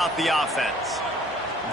The offense.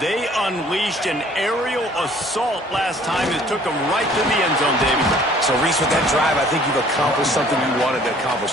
They unleashed an aerial assault last time that took them right to the end zone, David. So, Reese, with that drive, I think you've accomplished something you wanted to accomplish.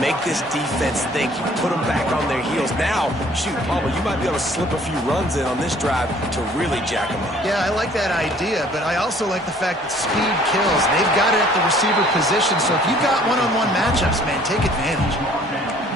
Make this defense think. You put them back on their heels. Now, shoot, Palmer, you might be able to slip a few runs in on this drive to really jack them up. Yeah, I like that idea, but I also like the fact that speed kills. They've got it at the receiver position, so if you've got one-on-one matchups, man, take advantage.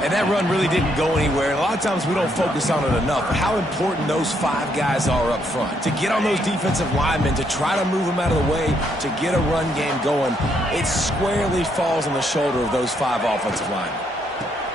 And that run really didn't go anywhere. And a lot of times we don't focus on it enough. How important those 5 guys are up front. To get on those defensive linemen, to try to move them out of the way, to get a run game going, it squarely falls on the shoulder of those 5 offensive linemen.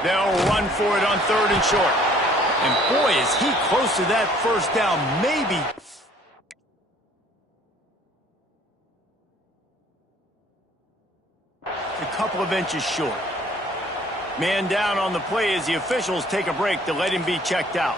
They'll run for it on 3rd and short. And boy, is he close to that first down. Maybe. A couple of inches short. Man down on the play as the officials take a break to let him be checked out.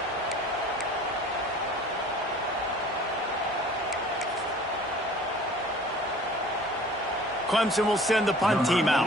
Clemson will send the punt team out.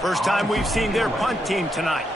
First time we've seen their punt team tonight.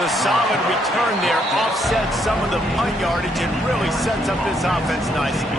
The solid return there offsets some of the punt yardage and really sets up this offense nicely.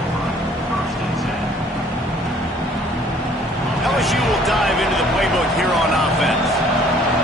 LSU will dive into the playbook here on offense.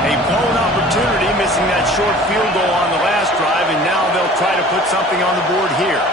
A blown opportunity, missing that short field goal on the last drive, and now they'll try to put something on the board here.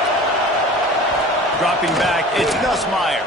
Dropping back, it's Nussmeier.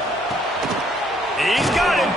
He's got him.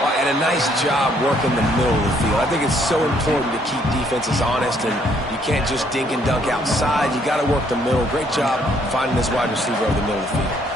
Well, and a nice job working the middle of the field. I think it's so important to keep defenses honest, and you can't just dink and dunk outside. You got to work the middle. Great job finding this wide receiver over the middle of the field.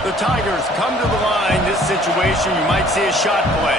The Tigers come to the line. This situation, you might see a shot play.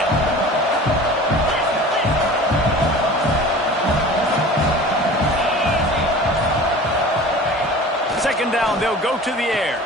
Second down, they'll go to the air.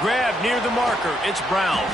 Grab near the marker. It's Brown.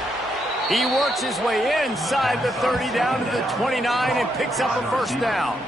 He works his way inside the 30 down to the 29 and picks up a first down.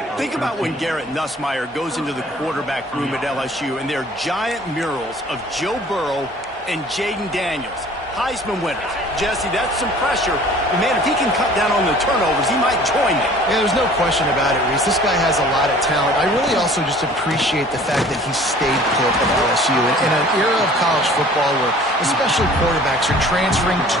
Think about when Garrett Nussmeier goes into the quarterback room at LSU and there are giant murals of Joe Burrow and Jaden Daniels, Heisman winners. Jesse, that's some pressure. And man, if he can cut down on the turnovers, he might join them. Yeah, there's no question about it, Reese. This guy has a lot of talent. I really also just appreciate the fact that he stayed put at LSU. In an era of college football where especially quarterbacks are transferring 2,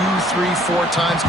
3, 4 times,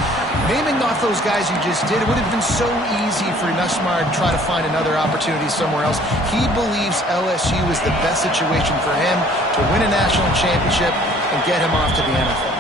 naming off those guys you just did, it would have been so easy for Nussmeier to try to find another opportunity somewhere else. He believes LSU is the best situation for him to win a national championship and get him off to the NFL.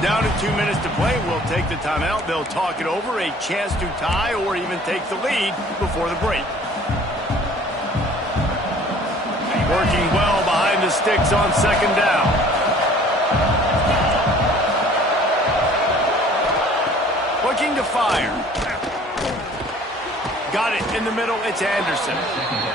Down to 2 minutes to play. We'll take the timeout. They'll talk it over. A chance to tie or even take the lead before the break. Working well behind the sticks on second down. Looking to fire. Got it in the middle. It's Anderson.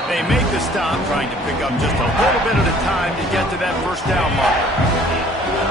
They make the stop, trying to pick up just a little bit at a time to get to that first down mark.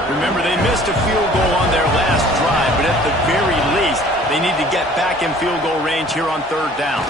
Remember, they missed a field goal on their last drive, but at the very least, they need to get back in field goal range here on third down.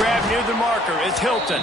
Grab near the marker. It's Hilton.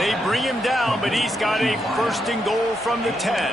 They bring him down, but he's got a first and goal from the 10.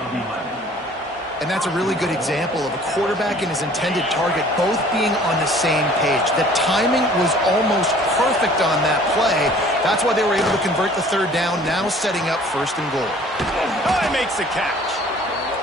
And that's a really good example of a quarterback and his intended target both being on the same page. The timing was almost perfect on that play. That's why they were able to convert the third down, now setting up first and goal. Oh, he makes the catch.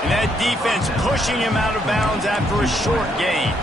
And that defense pushing him out of bounds after a short gain.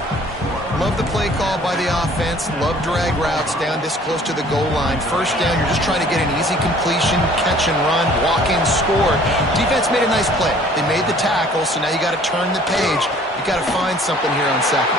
Love the play call by the offense. Love drag routes down this close to the goal line. First down, you're just trying to get an easy completion, catch and run, walk in, score. Defense made a nice play. They made the tackle, so now you got to turn the page. You got to find something here on second.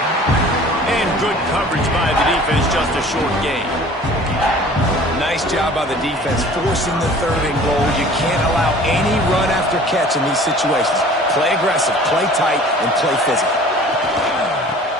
And good coverage by the defense, just a short gain. Nice job by the defense, forcing the third and goal. You can't allow any run after catch in these situations. Play aggressive, play tight, and play physical.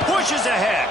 Pushes ahead.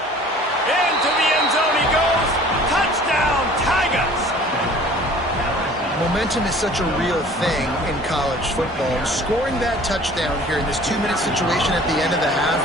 Into the end zone he goes. Touchdown, Tigers! Momentum is such a real thing in college football. Scoring that touchdown here in this 2-minute situation at the end of the half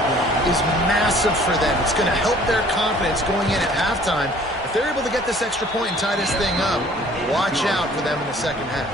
is massive for them. It's going to help their confidence going in at halftime. The they're able to get this extra point and tie this thing up, watch out for them in the second half.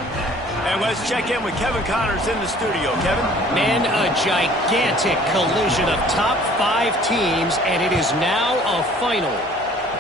And let's check in with Kevin Connors in the studio. Kevin? Man, a gigantic collision of top 5 teams, and it is now a final.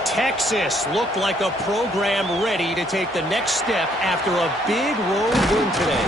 Texas looked like a program ready to take the next step after a big road win today.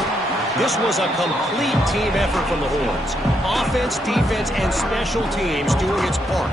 This was a complete team effort from the Horns. Offense, defense, and special teams doing its part.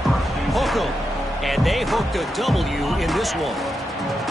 Hook 'em, and they hooked a W in this one.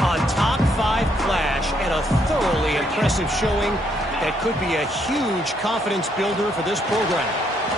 A top 5 clash and a thoroughly impressive showing that could be a huge confidence builder for this program.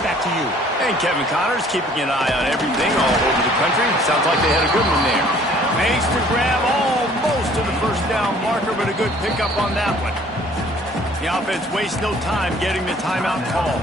Back to you. And Kevin Connors keeping an eye on everything all over the country. Sounds like they had a good one there. Makes the grab almost to the first down marker, but a good pickup on that one. The offense wastes no time getting the timeout call.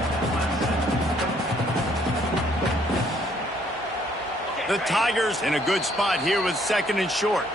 The Tigers in a good spot here with 2nd and short.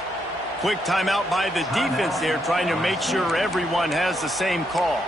Quick timeout by the defense there, trying to make sure everyone has the same call.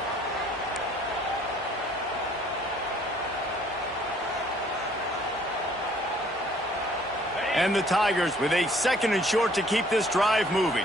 And the Tigers with a 2nd and short to keep this drive moving.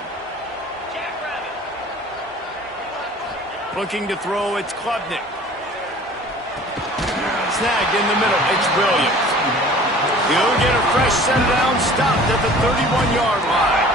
Looking to throw, it's Klubnik. Snagged in the middle, it's Williams. He'll get a fresh set down, stopped at the 31-yard line.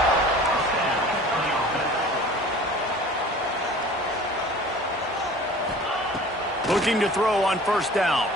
Looking to throw on 1st down.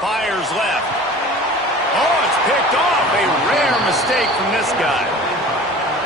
Fires left. Oh, it's picked off. A rare mistake from this guy.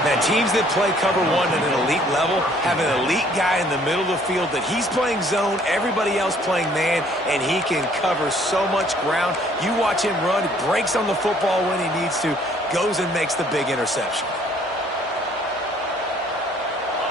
Man, teams that play cover 1 at an elite level have an elite guy in the middle of the field that he's playing zone, everybody else playing man, and he can cover so much ground. You watch him run, he breaks on the football when he needs to, goes and makes the big interception.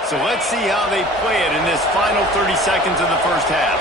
So let's see how they play it in this final 30 seconds of the first half.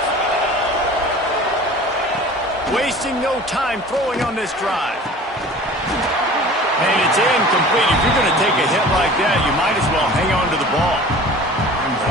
Wasting no time throwing on this drive. And it's incomplete. If you're going to take a hit like that, you might as well hang on to the ball.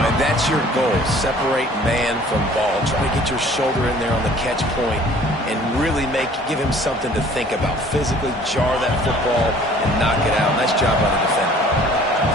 And that's your goal. Separate man from ball. Try to get your shoulder in there on the catch point and really give him something to think about. Physically jar that football and knock it out. Nice job by the defender.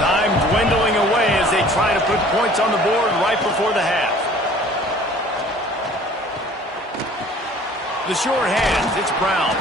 Time dwindling away as they try to put points on the board right before the half. The short hands, it's Brown.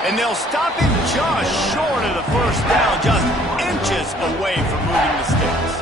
And they'll stop him just short of the 1st down, just inches away from moving the sticks.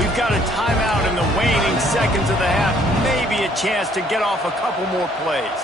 We've got a timeout in the waning seconds of the half, maybe a chance to get off a couple more plays.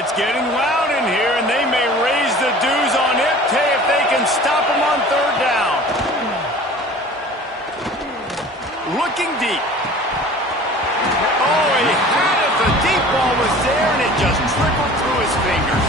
It's getting loud in here, and they may raise the dues on Ipte if they can stop him on 3rd down. Looking deep. Oh, he had it. The deep ball was there, and it just trickled through his fingers.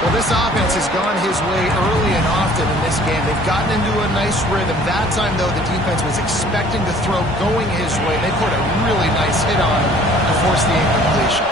Well, this offense has gone his way early and often in this game. They've gotten into a nice rhythm. That time, though, the defense was expecting to throw going his way. They put a really nice hit on him to force the incompletion.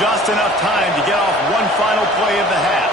Just enough time to get off one final play of the half.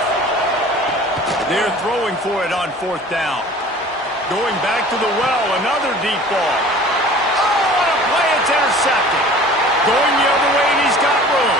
They're throwing for it on 4th down. Going back to the well, another deep ball. Oh, what a play, it's intercepted. Going the other way, and he's got room.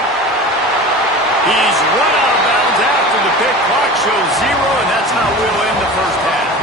He's run out of bounds after the pick. Clock shows 0, and that's how we'll end the first half.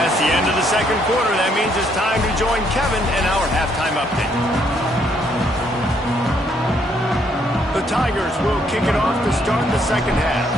That's the end of the 2nd quarter. That means it's time to join Kevin in our halftime update. The Tigers will kick it off to start the 2nd half.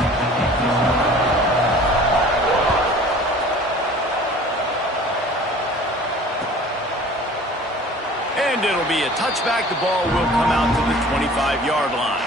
And it'll be a touchback. The ball will come out to the 25-yard line.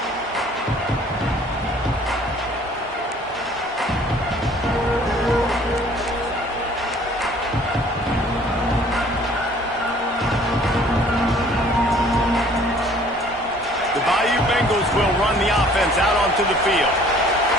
The Bayou Bengals will run the offense out onto the field.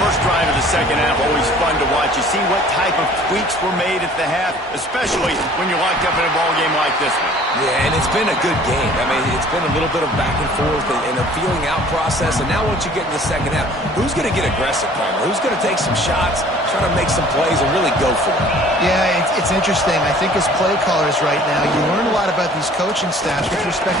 First drive of the 2nd half, always fun to watch. You see what type of tweaks were made at the half, especially when you're locked up in a ball game like this one. Yeah, and it's been a good game. I mean, it's been a little bit of back and forth and a feeling out process. And now once you get in the 2nd half, who's going to get aggressive, Kramer? Who's going to take some shots, try to make some plays, and really go for it? Yeah, it's interesting. I think as play callers right now, you learn a lot about these coaching staffs with respect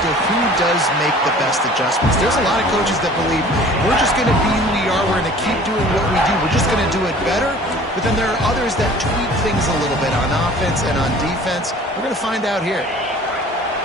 to who does make the best adjustments. There's a lot of coaches that believe we're just going to be who we are. We're going to keep doing doing what we do. We're just going to do it better. But then there are others that tweak things a little bit on offense and on defense. We're going to find out here.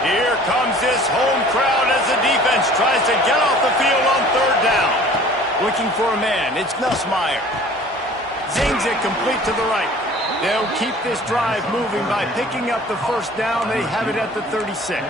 Here comes this home crowd as the defense tries to get off the field on third down. Looking for a man. It's Nussmeier. Zings it complete to the right. They'll keep this drive moving by picking up the first down. They have it at the 36.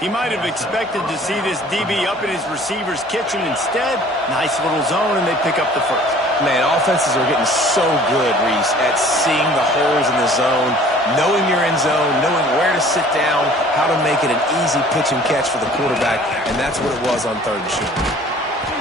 He might have expected to see this DB up in his receiver's kitchen. Instead, nice little zone, and they pick up the first. Man, offenses are getting so good, Reese, at seeing the holes in the zone, knowing you're in zone, knowing where to sit down, how to make it an easy pitch and catch for the quarterback, and that's what it was on third and short.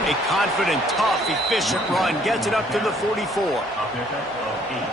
A confident, tough, efficient run gets it up to the 44.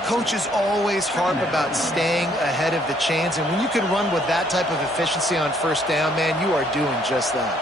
Coaches always harp about staying ahead of the chains, and when you can run with that type of efficiency on first down, man, you are doing just that.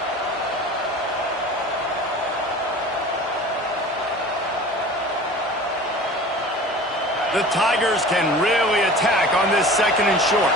The Tigers can really attack on this second and short.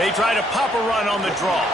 They try to pop a run on the draw.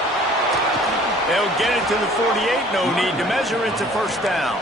They'll get it to the 48. No need to measure. It's a first down.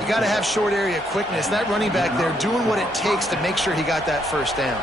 You got to have short area quickness. That running back there doing what it takes to make sure he got that first down.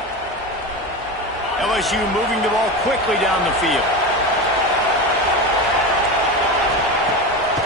LSU moving the ball quickly down the field.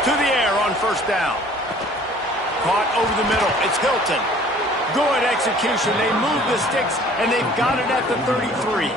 To the air on first down. Caught over the middle. It's Hilton. Good execution. They move the sticks, and they've got it at the 33.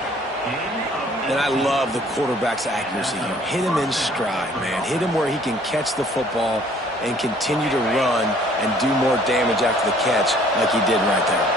And I love the quarterback's accuracy here. Hit him in stride, man. Hit him where he can catch the football and continue to run and do more damage after the catch like he did right there.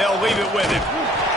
They'll leave it with him.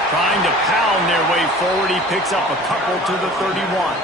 Trying to pound their way forward. He picks up a couple to the 31.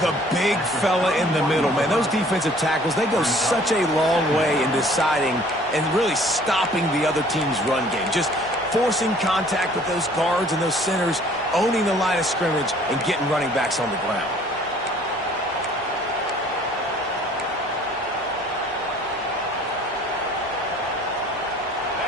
The big fella in the middle, man. Those defensive tackles, they go such a long way in deciding and really stopping the other team's run game. Just forcing contact with those guards and those centers, owning the line of scrimmage, and getting running backs on the ground.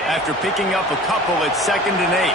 After picking up a couple, it's 2nd and 8.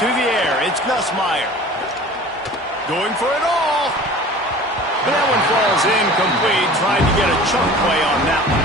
To the air, it's Nussmeier. Going for it all. That one falls incomplete. Trying to get a chunk play on that one.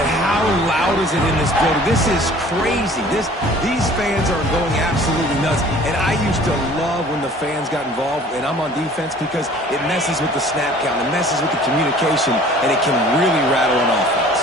And how loud is it in this building? This is crazy. These fans are going absolutely nuts. And I used to love when the fans got involved, and I'm on defense, because it messes with the snap count. It messes with the communication, and it can really rattle an offense.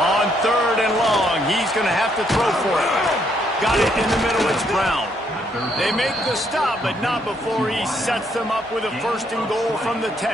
On 3rd and long, he's going to have to throw for it. Got it in the middle. It's Brown. They make the stop, but not before he sets them up with a 1st and goal from the 10.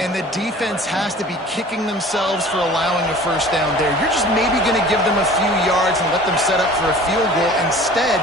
And the defense has to be kicking themselves for allowing a first down there. You're just maybe going to give them a few yards and let them set up for a field goal. Instead,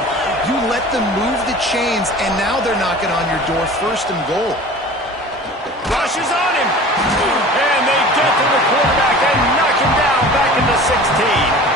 you let them move the chains, and now they're knocking on your door. 1st and goal. Rushes on him. And they get to the quarterback and knock him down back into 16.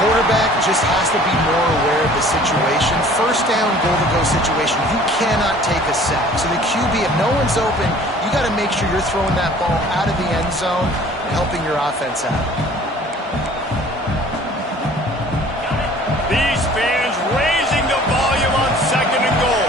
Quarterback just has to be more aware of the situation. 1st down, goal-to-go situation. You cannot take a sack. So the QB, if no one's open, you got to make sure you're throwing that ball out of the end zone and helping your offense out. These fans raising the volume on 2nd and goal.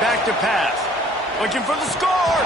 Back to pass. Looking for the score.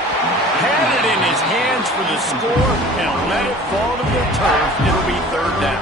Had it in his hands for the score and let it fall to the turf. It'll be 3rd down.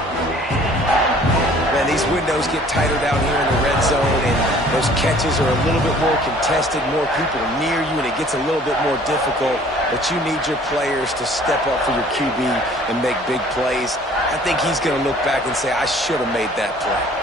Man, these windows get tighter down here in the red zone, and those catches are a little bit more contested, more people near you, and it gets a little bit more difficult. But you need your players to step up for your QB and make big plays. I think he's going to look back and say, I should have made that play.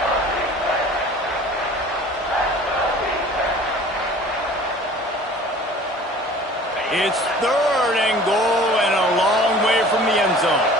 It's 3rd and goal and a long way from the end zone.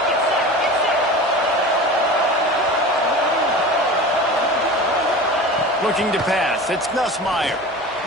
Looking to pass. It's Nussmeier.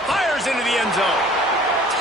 Fires into the end zone.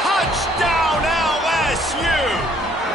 Touchdown LSU!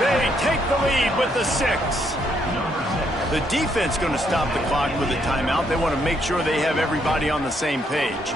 They take the lead with the 6. The defense going to stop the clock with a timeout. They want to make sure they have everybody on the same page.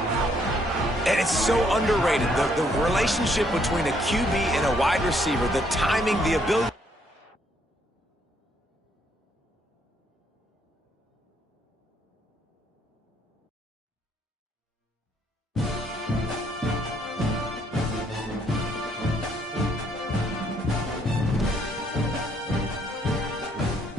And it's so underrated, the relationship between a QB and a wide receiver, the timing, the ability.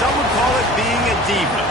some would call it being a diva.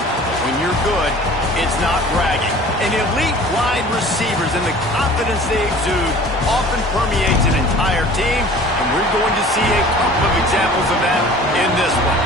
When you're good, it's not bragging. And elite wide receivers and the confidence they exude often permeates an entire team, and we're going to see a couple of examples of that in this one.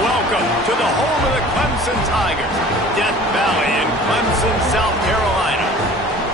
Welcome to the home of the Clemson Tigers, Death Valley in Clemson, South Carolina.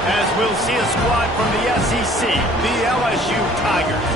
As we'll see a squad from the SEC, the LSU Tigers,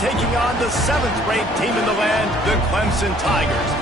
taking on the 7th-ranked team in the land, the Clemson Tigers.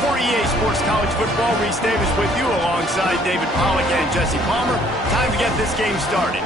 For EA Sports College Football, Reese Davis with you alongside David Pollack and Jesse Palmer. Time to get this game started.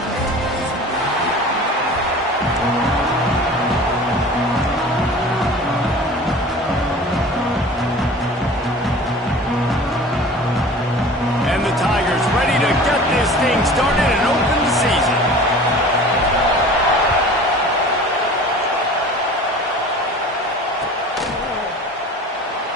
And the Tigers ready to get this thing started and open the season.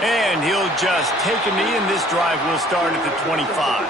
And he'll just take a knee, and this drive will start at the 25.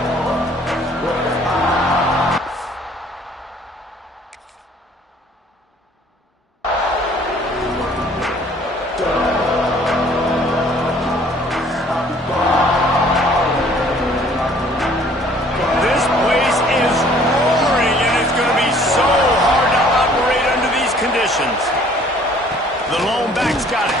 The lone back's got it.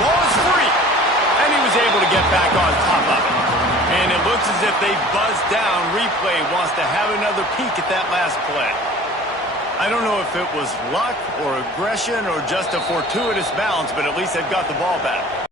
Ball is free. And he was able to get back on top of it. And it looks as if they buzzed down. Replay wants to have another peek at that last play. I don't know if it was luck or aggression or just a fortuitous bounce, but at least they've got the ball back.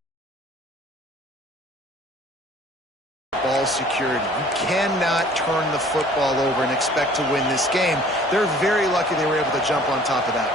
Ball security. You cannot turn the football over and expect to win this game. They're very lucky they were able to jump on top of that.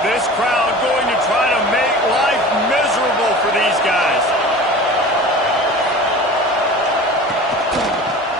This crowd going to try to make life miserable for these guys.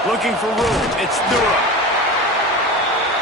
Looking for room. It's Thura.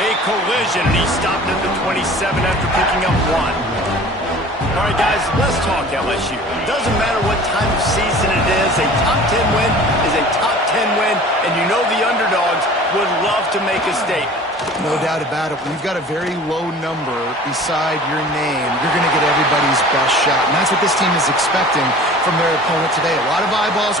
A collision, and he stopped at the 27 after picking up 1. All right, guys, let's talk LSU. Doesn't matter what time of season it is, a top 10 win is a top 10 win, and you know the underdogs would love to make a statement. No doubt about it. When you've got a very low number beside your name, you're going to get everybody's best shot. And that's what this team is expecting from their opponent today. A lot of eyeballs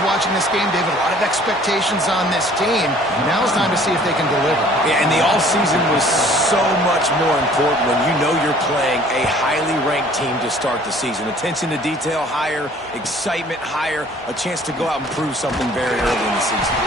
watching this game, David. A lot of expectations on this team. Now it's time to see if they can deliver. Yeah, and the offseason was so much more important when you know you're playing a highly ranked team to start the season. Attention to detail higher, excitement higher, a chance to go out and prove something very early in the season.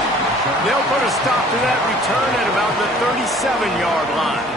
They'll put a stop to that return at about the 37-yard line.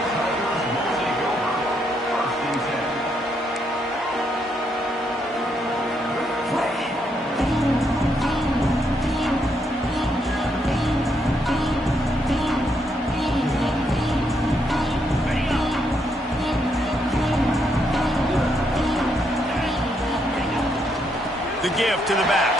The give to the back.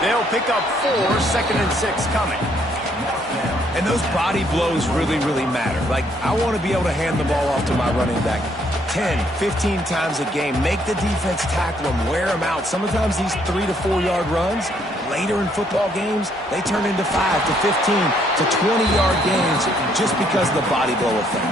They'll pick up 4, 2nd and 6 coming. And those body blows really, really matter. Like, I want to be able to hand the ball off to my running back 10, 15 times a game. Make the defense tackle them, wear them out. Sometimes these 3 to 4 yard runs, later in football games, they turn into 5 to 15 to 20-yard games just because of the body blow effect.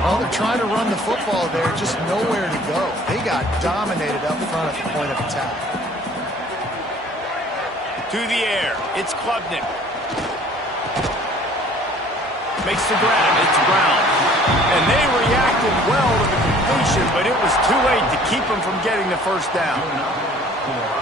Well, they're trying to run the football there, just nowhere to go. They got dominated up front at the point of attack. To the air, it's Klubnik. Makes the grab, it's Brown. And they reacted well to the completion, but it was too late to keep them from getting the first down.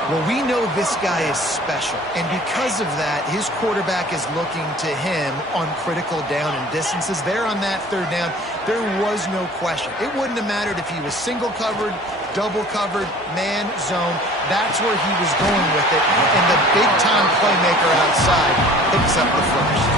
Well, we know this guy is special, and because of that, his quarterback is looking to him on critical down and distances. There on that 3rd down, there was no question. It wouldn't have mattered if he was single covered, double covered, man, zone. That's where he was going with it, and the big-time playmaker outside picks up the first.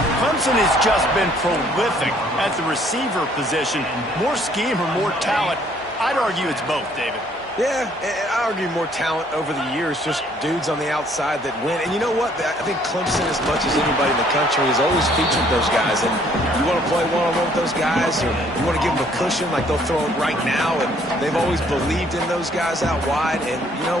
Clemson has just been prolific at the receiver position. More scheme or more talent? I'd argue it's both, David. Yeah, I argue more talent over the years, just dudes on the outside that win. And you know what? I think Clemson, as much as anybody in the country, has always featured those guys. And you want to play one-on-one with those guys, or you want to give them a cushion like they'll throw it right now. And they've always believed in those guys out wide. And you know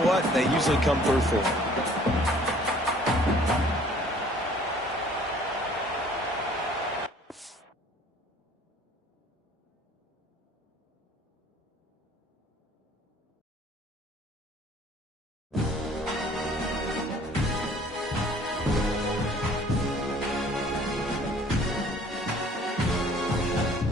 what? They usually come through for them.